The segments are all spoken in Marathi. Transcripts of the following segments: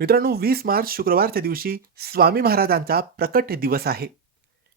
मित्रांनो, 20 मार्च शुक्रवारच्या दिवशी स्वामी महाराजांचा प्रकट दिवस आहे.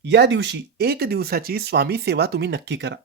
या दिवशी एक दिवसाची स्वामी सेवा तुम्ही नक्की करा.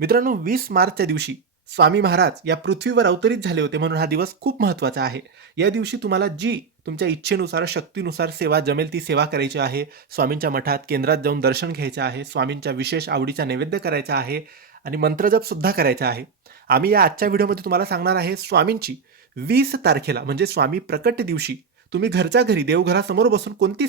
मित्रांनो, 20 मार्चच्या दिवशी स्वामी महाराज या पृथ्वीवर अवतरित झाले होते, म्हणून हा दिवस खूप महत्त्वाचा आहे. या दिवशी तुम्हाला जी तुमच्या इच्छेनुसार, शक्तीनुसार सेवा जमेल ती सेवा करायची आहे. स्वामींच्या मठात, केंद्रात जाऊन दर्शन घ्यायचं आहे. स्वामींच्या विशेष आवडीचा नैवेद्य करायचा आहे आणि मंत्रजप सुद्धा करायचा आहे. आम्ही या आजच्या व्हिडिओमध्ये तुम्हाला सांगणार आहे स्वामींची 20 तारखेला म्हणजे स्वामी प्रकट दिवशी तुम्ही घरच्या घरी देवघरासमोर बसून कोणती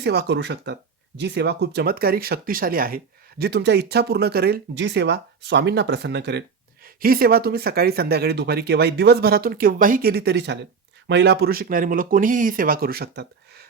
सेवा करू शकतात. जी सेवा खूप चमत्कारिक, शक्तिशाली आहे. जी तुमच्या इच्छा पूर्ण करेल, जी सेवा स्वामींना प्रसन्न करेल. ही सेवा तुम्ही सकाळी, संध्याकाळी, दुपारी केव्हाही, दिवसभरातून केव्हाही केली तरी चालेल. महिला, पुरुष, शिकणारी मुलं कोणीही ही सेवा करू शकतात.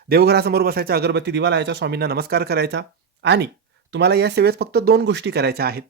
देवघरासमोर बसायचं, अगरबत्ती, दिवा लावायचा, स्वामींना नमस्कार करायचा आणि तुम्हाला या सेवेत फक्त 2 गोष्टी करायच्या आहेत.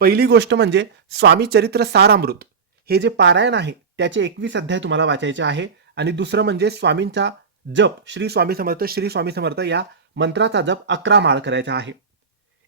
पहिली गोष्ट म्हणजे स्वामी चरित्र सारामृत हे जे पारायण आहे त्याचे 21 अध्याय तुम्हाला वाचायचे आहे आणि दुसरं म्हणजे स्वामींचा जप श्री स्वामी समर्थ, श्री स्वामी समर्थ या मंत्राचा जप 11 माळ करायचा आहे.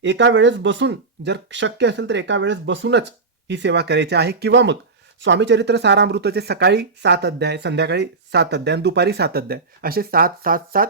एका वेळेस बसून, जर शक्य असेल तर एका वेळेस बसूनच ही सेवा करायची आहे किंवा मग स्वामी चरित्र सारामृताचे सकाळी 7 अध्याय, संध्याकाळी 7 अध्याय, दुपारी 7 अध्याय असे 7-7-7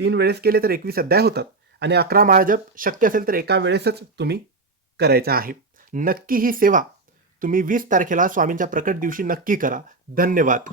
3 वेळेस केले तर 21 अध्याय होतात आणि 11 माळ जप शक्य असेल तर एका वेळेसच तुम्ही करायचा आहे. नक्की ही सेवा तुम्ही 20 तारखेला स्वामींच्या प्रकट दिवशी नक्की करा. धन्यवाद.